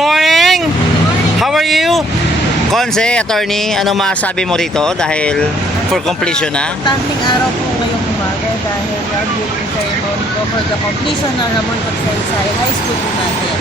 morning! How are you? Conse, attorney, ano masabi mo rito dahil for completion na? Importanteng araw po ngayong umaga dahil groundbreaking ceremony po for the completion ng Ramon Magsaysay High School po natin.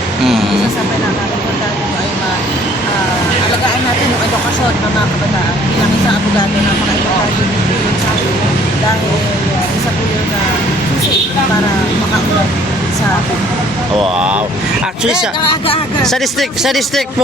Isa sa pinaka-importante po ay alagaan natin yung edukasyon ng mga kabataan. Bilang isang abogado na maka-importante din po yun sa akin dahil isa po yun na susi para makaulat sa atin. Wow. Actually sa District 4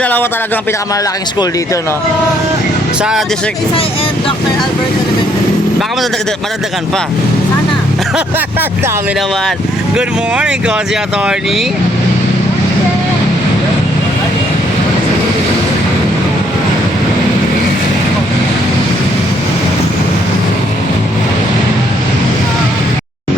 dalawa talaga ang pinakamalaking school dito, no? Sa District Magsaysay and Dr. Albert Elementary. baka matagdagan pa. Sana. Dami naman. Good morning, Conse Attorney.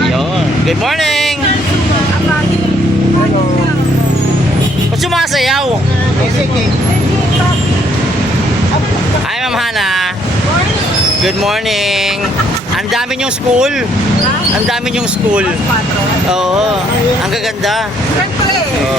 Yun. Good morning. Ba't sumasayaw? Hi, Ma'am Hana. Good morning. Ang dami niyong school. Ang dami niyong school. Oo. Ang gaganda. Oo.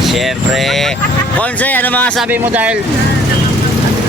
Siyempre. Conse, ano mga sabi mo dahil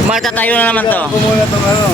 magtatayo na naman to? Muna itong ano.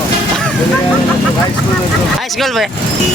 High school ba?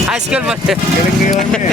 High school ba? Galing ngayon eh.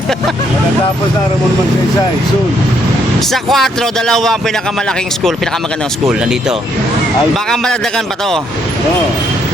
Matatapos na Ramon Magsaysay. Soon. Sa 4, dalawa ang pinakamalaking school, pinakamagandang school nandito. Baka matagdagan pa to. Oo.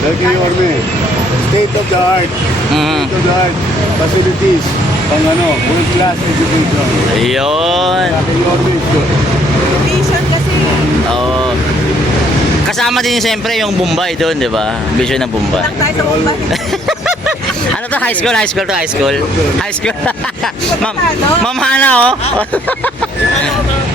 Galing ngayon eh. State of the art. State of the art. Facilities. Pang ano, world class education. Ayun. Galing ngayon school. Vision kasi. Oo. Kasama din siyempre yung Bombay doon, di ba? Vision ng Bombay. Lang tayo sa Mumbai. Ano to? High school? High school to? High school? High school? Ma'am Hana, oh.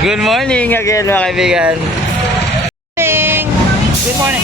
Good morning again, mga kaibigan. Good morning.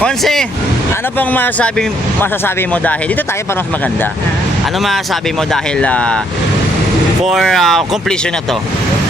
Conse, ano pang masasabi mo dahil dito tayo parang mas maganda. Ano masasabi mo dahil for completion na to?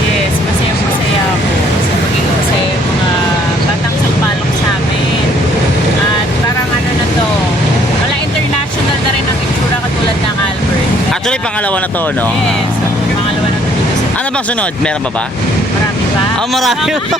Yes, masaya ako sa maging masaya yung mga batang sampalok sa amin. At parang ano na to, wala international na rin ang itsura katulad ng Albert. Actually, pangalawa na to, no? Yes, pangalawa na to dito sa Ano bang sunod? Meron pa ba? marami pa. Marami pa.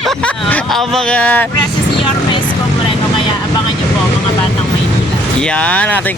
Abangan. Kasi si Yormes ko Moreno, kaya abangan niyo po mga batang Maynila. Yan, ating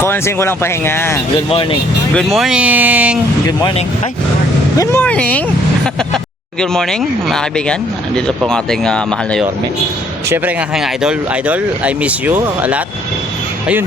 konseng walang pahinga. Good morning. Good morning. Good morning. Ay, good morning. Good morning, mga kaibigan. Dito po ang ating mahal na Yorme. Siyempre ang aking idol, I miss you a lot. Ayun.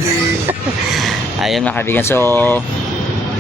Ayun, mga kaibigan. So,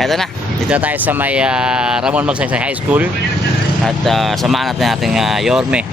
eto na. Dito na tayo sa may Ramon Magsaysay High School. At samahan natin ating Yorme.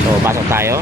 So, pasok tayo.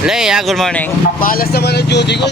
Leia, good morning. Balas naman ang duty ko.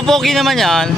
Pogi naman yan.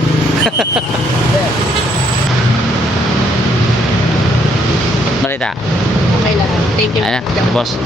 Balita. Okay lang. Thank you. Ayan, boss.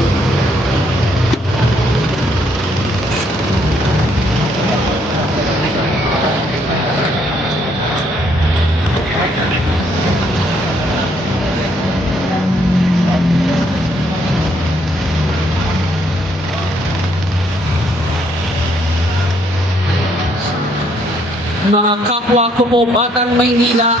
Mga kapwa ko po Batang Maynila,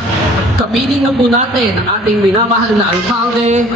kapiling na po natin ang ating minamahal na alkalde,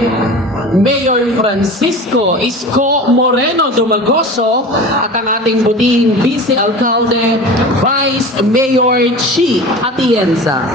Mayor Francisco Isko Moreno Dumagoso at ang ating butihing Vice-Alkalde, Vice Mayor Chi Atienza.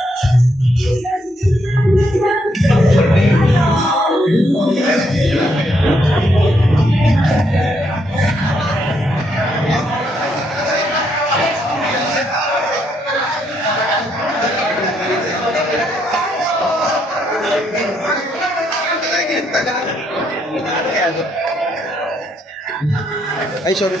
Ay, sorry.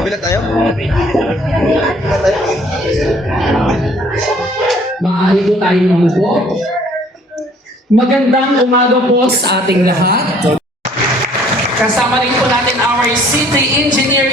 Kabila tayo? Kabila tayo? Maaari po tayo umupo. Magandang umaga po sa ating lahat. Kasama rin po natin our City Engineer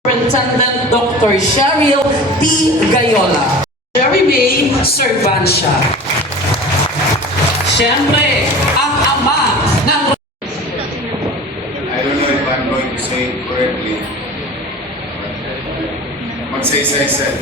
Superintendent Dr. Cheryl P. Gayola. Jerry Bay Servancia. Siyempre, ang ama ng I don't know if I'm going to say it correctly. Magsaysay said,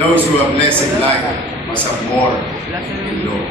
those who have less in life must have more in law.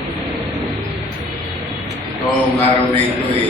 Itong araw na ito ay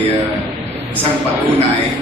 isang patunay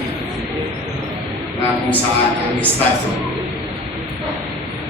na kung saan ang Estado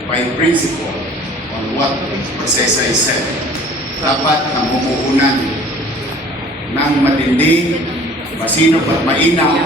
by principle on what Magsaysay said, dapat namumuhunan ng matinding, masinop at mainam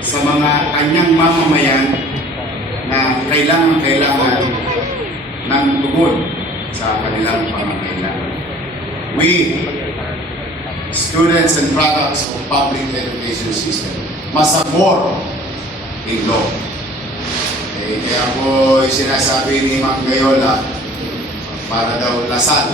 sa mga kanyang mamamayan na kailangan ng tugon sa kanilang pangangailangan. We, students and products of public education system, must have more in law. Kaya po sinasabi ni Ma'am Gayola, para daw lasal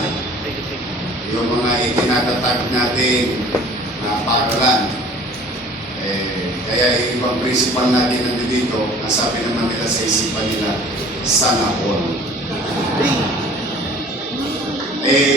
yung mga itinatatag natin na paaralan. Kaya yung ibang principal natin nandito, ang sabi naman nila sa isipan nila, sana all.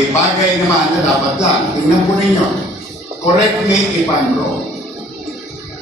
Bagay naman na dapat lang. Tingnan po ninyo. Correct me if I'm wrong.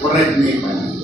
Correct me if I'm wrong.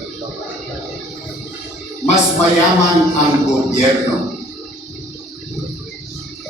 Mas mayaman ang gobyerno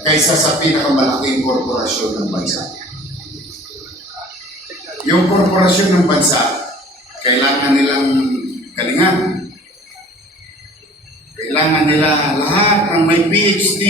kaysa sa pinakamalaking korporasyon ng bansa. Yung korporasyon ng bansa, kailangan nilang galingan. Kailangan nila lahat ng may PhD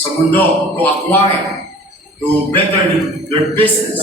sa mundo to acquire, to better their business,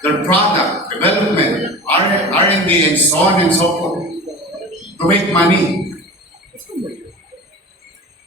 their product, development, R&D, and so on and so forth. To make money.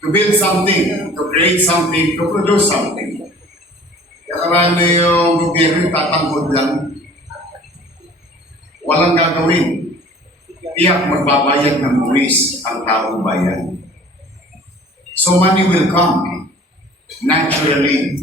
To build something, to create something, to produce something. Kaya karami yung gobyerno tatanggod lang. Walang gagawin. Tiyak magbabayad ng buwis ang taong bayan. So money will come naturally.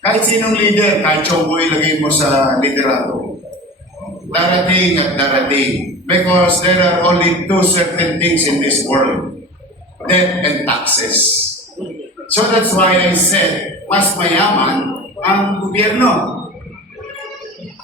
Kahit sinong leader, kahit Chobo ilagay mo sa liderato, darating at darating. Because there are only two certain things in this world. Debt and taxes. So that's why I said, mas mayaman ang gobyerno.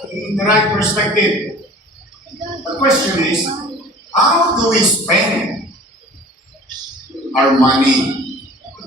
In the right perspective. The question is, how do we spend our money,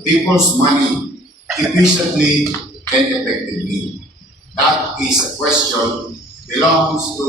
people's money, efficiently and effectively? That is a question belongs to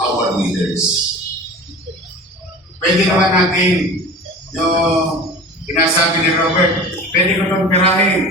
our leaders. Pwede naman natin yung sinasabi ni Robert, pwede ko itong pirahin.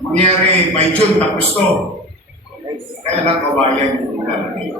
Mangyari by June, tapos to. Kaya lang kabayan yung lalaki.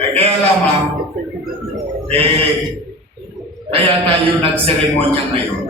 Kaya lamang, kaya tayo nagseremonya ngayon.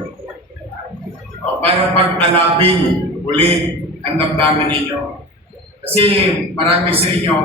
Para pag-alapin ulit ang damdamin ninyo. Kasi marami sa inyo,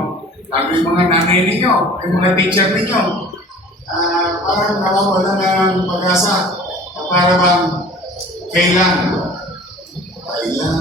lalo yung mga nanay ninyo, yung mga teacher ninyo, parang nawawala ng pag-asa. Para bang kailan? Kailan?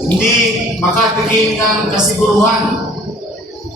Hindi makatingin ng kasiguruhan.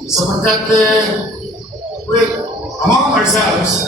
Sapagkat, well, among ourselves,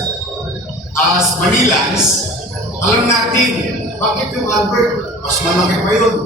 as Manilans, alam natin, bakit yung Albert, mas malaki pa yun?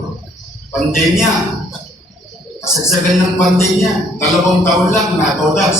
Pandemya. Kasagsagan ng pandemya. 2 taon lang na todas.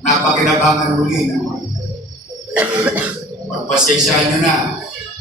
Napakinabangan muli naman. Pagpasensyahan nyo na,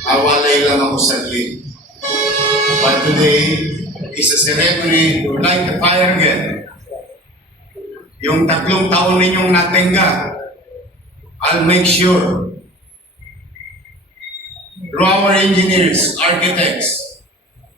awalay lang ako saglit. But today is a ceremony to light the fire again. Yung 3 taon ninyong natingga, I'll make sure through our engineers, architects,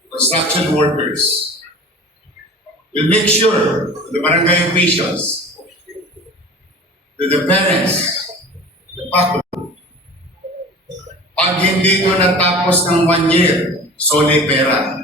construction workers, we'll make sure the barangay officials, to the parents, the faculty, pag hindi ko natapos ng 1 year, sole pera.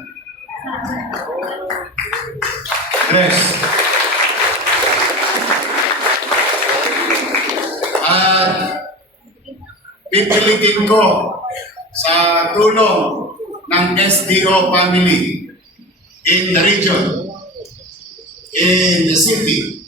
Tres. At pipilitin ko sa tulong ng SDO family in the region, in the city.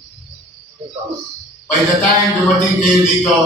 By the time dumating kayo dito,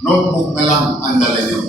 notebook na lang ang dala nyo.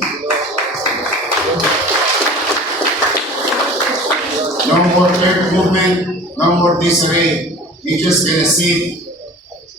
No more third movement, no more disarray. You're just gonna sit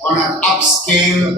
on an upscale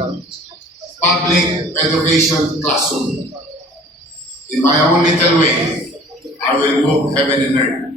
public education classroom. In my own little way, I will move heaven and earth.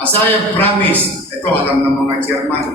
As I have promised, ito alam ng mga chairman,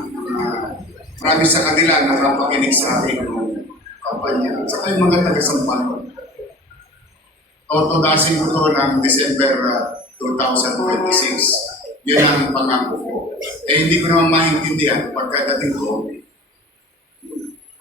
promise sa kanila, nakapakinig sa akin ng kampanya, at saka yung mga taga-Sampalo. Totodasin ko to ng December 2026. Yun ang pangako ko. Hindi ko naman maintindihan pagkadating ko,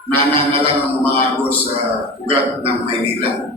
na lang ang umaagos sa ugat ng Maynila.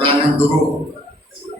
Wala nang dugo.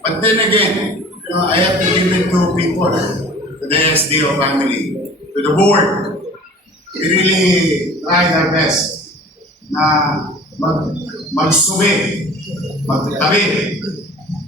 But then again, I have to give it to people, to the SDO family, to the board. We really try our best na magsubi, magtabi.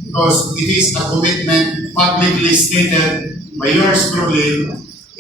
Because it is a commitment publicly stated by yours truly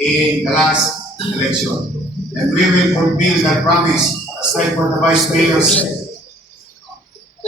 in the last election. And we will fulfill that promise aside for the Vice Mayor said.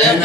And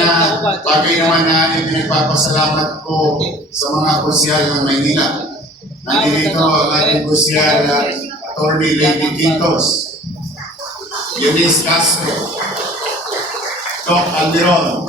bagay naman na ipinagpapasalamat ko sa mga konsyal ng Maynila. Nandito ang ating konsyal Atty. Lady Quintos, Eunice Castro, Doc Almiron,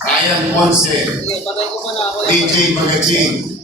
Ryan Ponce, DJ Bagaching.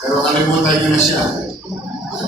Pero kalimutan nyo na siya.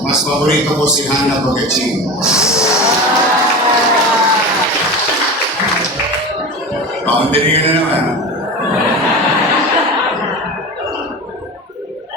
Mas paborito ko si Hannah Bagaching. Boundary ka na naman.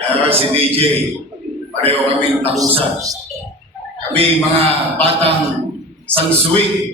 Pero si DJ, pareho kaming takusan. Kami mga batang sansuwi.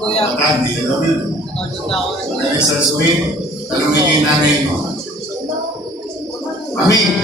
Bata, hindi alam yun. Kami sansuwi, talungin yung nanay mo. Mami,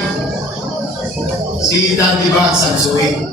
si Daddy ba sansuwi?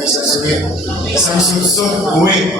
Sansuwi. Isang susod, uwi.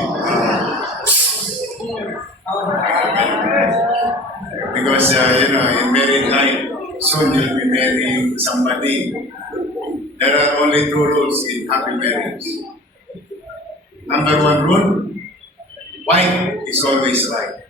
Because, in married life, soon you'll be marrying somebody. There are only 2 rules in happy marriage. Number 1 rule, wife is always right.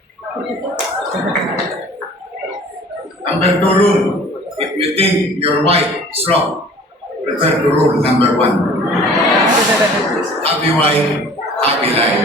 Number 2 rule, if you think your wife is wrong, return to rule number 1. Happy wife, happy life.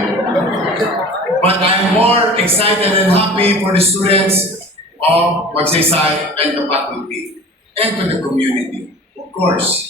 But I'm more excited and happy for the students of Magsaysay and the faculty and to the community. Of course,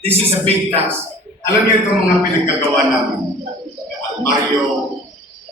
this is a big task. Alam niyo itong mga pinagkagawa namin. Mario,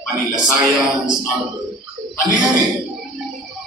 Manila Science, Albert. Ano yan eh?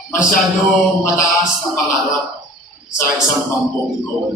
Masyadong mataas na pangarap sa isang pampubliko.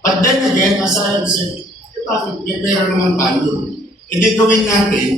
But then again, as I said, bakit may pera naman tayo? Hindi gawin natin,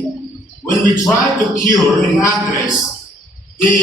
when we try to cure and address the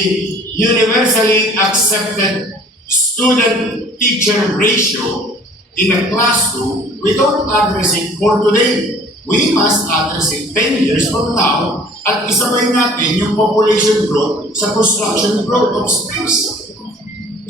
universally accepted student-teacher ratio in a classroom, we don't address it for today. we must address it 10 years from now at isabay natin yung population growth sa construction growth of space.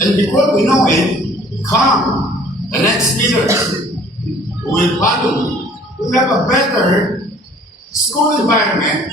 And before we know it, come the next leaders who will follow me will have a better school environment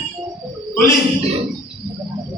to live.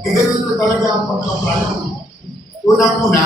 Ganun na talaga ang pagkaplano. Unang-una,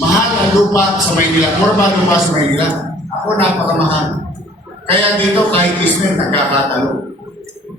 mahal ang lupa sa Maynila. More ba lupa sa Maynila? Ako napakamahal. Kaya dito kahit ismet nagkakatalo.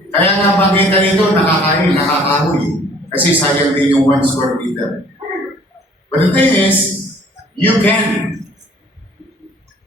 Kaya nga bagay dito nakakain, nakakahoy. Kasi sayang din yung 1 square meter. But the thing is, you can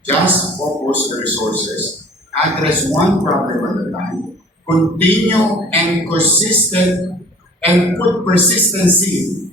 just focus the resources, address one problem at a time, continue and consistent and put persistency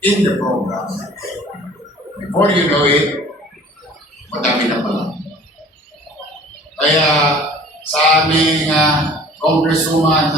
in the program. Before you know it, madami na pala. Kaya sa aming Congresswoman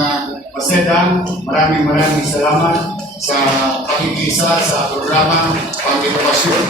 Maceda, maraming salamat sa pakikisa sa programa pang-innovasyon.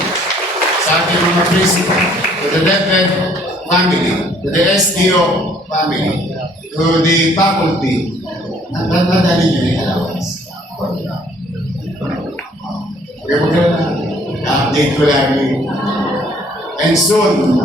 Sa ating mga principal, to the DepEd family, to the SDO family, to the faculty, nadali nyo yung allowance. Kaya update ko lagi. And soon,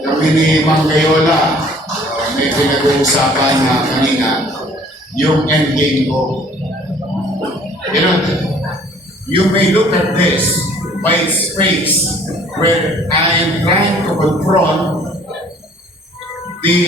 kami ni Mang Gayola, may pinag-uusapan na kanina, yung endgame ko. You know, you may look at this by its face, where I am trying to confront the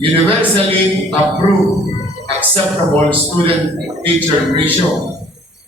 universally approved, acceptable student-teacher ratio.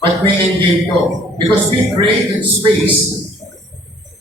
But may endgame to. Because we created space,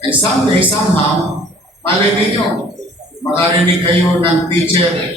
and someday, somehow, malay ninyo, makarinig kayo ng teacher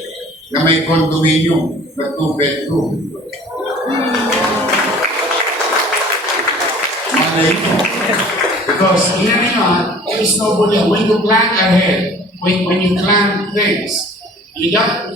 na may condominium na 2-bedroom. Malay nyo. Because, here there is nobody. When you plan ahead, when you plan things, you got,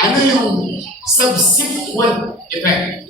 ano yung subsequent effect?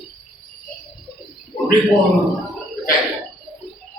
Ripple effect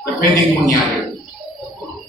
na pwedeng mangyari.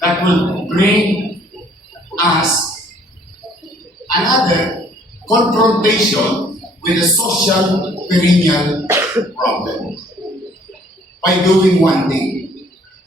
That will bring us another confrontation with a social perennial problem by doing one thing.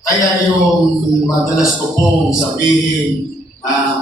Kaya yung madalas ko pong sabihin na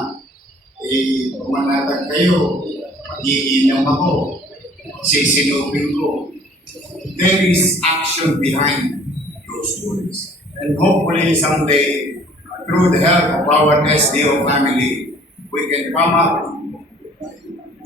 pumanatag kayo, mag-iinom ako, sisinupin ko. There is action behind those words. And hopefully someday, through the help of our SDO family, we can come up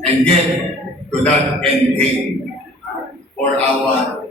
and get to that end game for our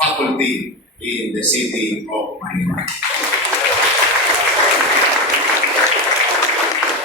faculty in the city of Manila.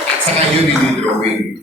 At saka yun yung drawing.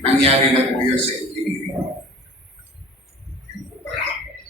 Nangyari na po yun sa engineering.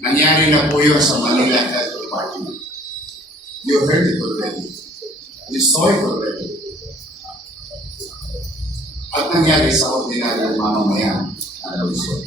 Nangyari na po yun sa Manila Health Department. You heard it already. You saw it already. At nangyari sa ordinaryong mamamayan.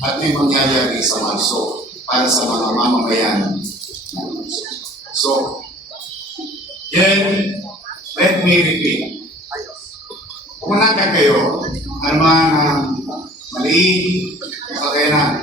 At may mangyayari sa Malso para sa mga mamamayan. So, then, let me repeat. Pumunta kayo ng mga maliit na kakayanan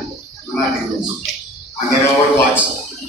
ng ating bansa. Under our watch,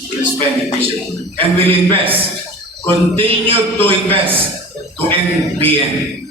we'll spend efficiently. And we'll invest. Continue to invest to NBN.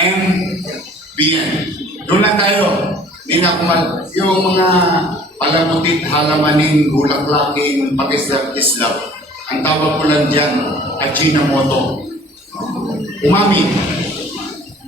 NBN. Doon na tayo. Hindi na kumal. Yung mga palamutit, halamaning, bulaklaking, pakislap-islap. Ang tawag ko lang dyan, Ajinomoto. Umami.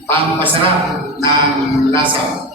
Pampasarap ng lasa.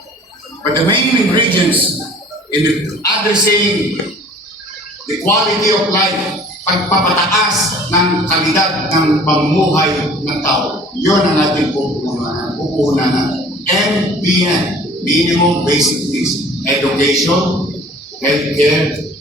But the main ingredients in the addressing the quality of life, pagpapataas ng kalidad ng pamumuhay ng tao. Yun ang ating pupunan na MBN, Minimum Basic Needs, Education, Healthcare,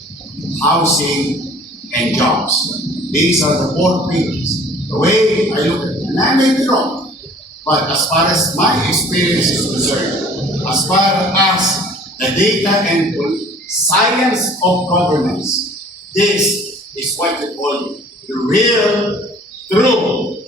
Housing, and Jobs. These are the 4 things. The way I look at it, and I may be wrong, but as far as my experience is concerned, as far as the data and science of governance, this is what we call the real, true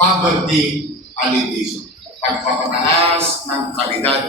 poverty alleviation. pagpapataas ng kalidad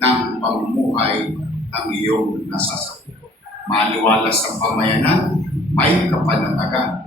ng pamumuhay ng iyong nasasakupan. Maliwalas ang pamayanan, may kapanatagan,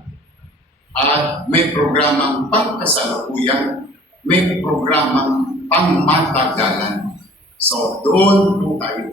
at may programang pangkasalukuyan, may programang pangmatagalan. So, doon po tayo.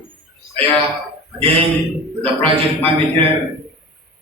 Kaya, again, to the project manager,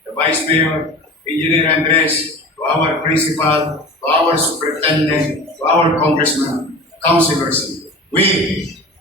the vice mayor, Engineer Andres, to our principal, to our superintendent, to our congressman, councilors, we,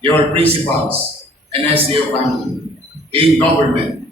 your principals, and SDO family, in government,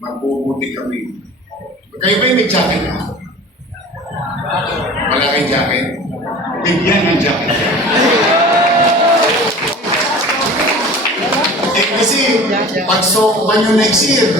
magbubuti kami. Kayo ba may jacket na? Wala kayong jacket? Bigyan ng jacket. Kasi, pag-sokupan nyo next year.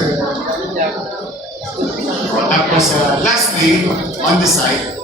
Tapos, lastly, on the side,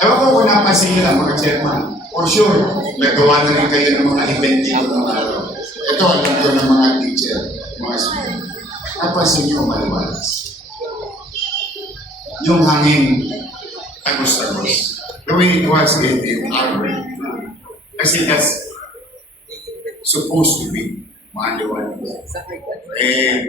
ewan ko kung napansin nyo lang mga chairman, for sure, nagawa na rin kayo ng mga event dito ng araw. Ito, alam ko ng mga teacher, mga student. Napansin nyo maliwalas. Yung hangin, tagos-tagos. The way it was in our way. Kasi that's supposed to be maliwalas.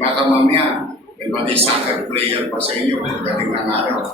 Baka mamaya, may soccer player pa sa inyo pagdating ng araw.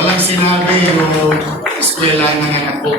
Walang sinabi yung eskwela ng anak ko.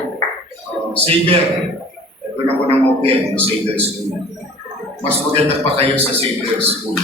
Saber. Ito na ko ng open, yung Saber School. Mas maganda pa kayo sa Saber School.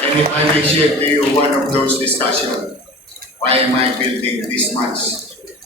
And if I may share to you one of those discussions, why am I building this much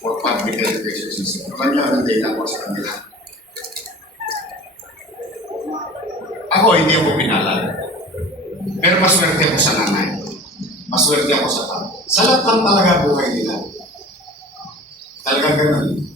for public education system? Kanila din ako sa kanila. Ako, hindi ako pinalala. Pero maswerte ako sa nanay. Maswerte ako sa tatay. Sa lahat ng talaga buhay nila. Talaga ganun.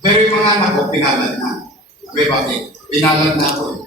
Pero yung mga anak ko, pinalad na. Okay, bakit? Pinalad na ako.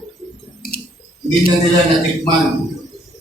Hindi na nila natikman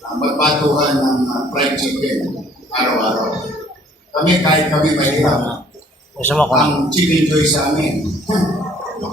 ang magpatuhan ng fried chicken araw-araw. Kami, kahit kami mahirap, ang chicken joy sa amin,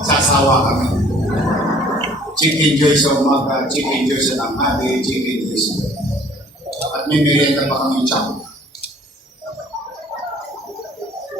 sasawa kami. Chicken joy sa umaga, chicken joy sa tanghali, chicken joy sa at may merienda pa kami tiyang.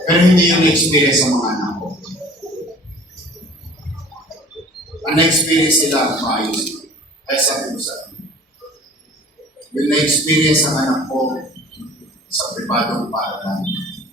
Pero hindi yung experience sa mga anak ko. Ang experience nila maayos. Ay sabi ko sa akin. Yung na-experience ang anak ko sa pribadong paaralan,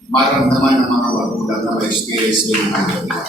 maramdaman ng mga magulang na ma-experience din ang anak nila.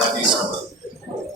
That is our.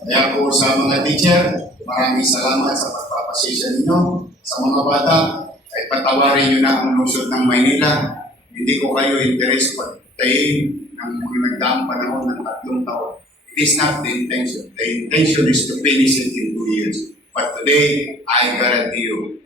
Kaya po sa mga teacher, maraming salamat sa pagpapasisya ninyo. Sa mga bata, ay patawarin nyo na ang lusod ng Maynila. Hindi ko kayo interes pagtayin ng mga nagdaang panahon ng 3 taon. It is not the intention. The intention is to finish it in 2 years. But today, I guarantee you,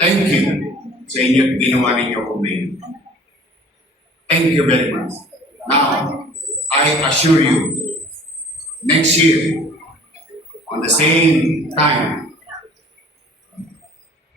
thank you sa inyo ginawa ninyo kung may. Thank you very much. Now, I assure you, next year, on the same time,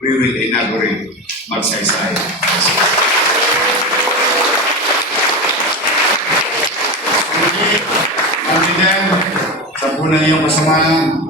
we will inaugurate Magsaysay. Confident sa punan niyong kasamaan,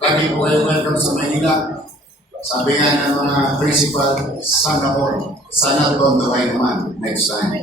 lagi po kayo welcome sa Manila. Sabi nga ng mga principal, sana all, sana tondohay naman next time.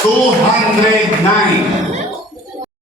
209.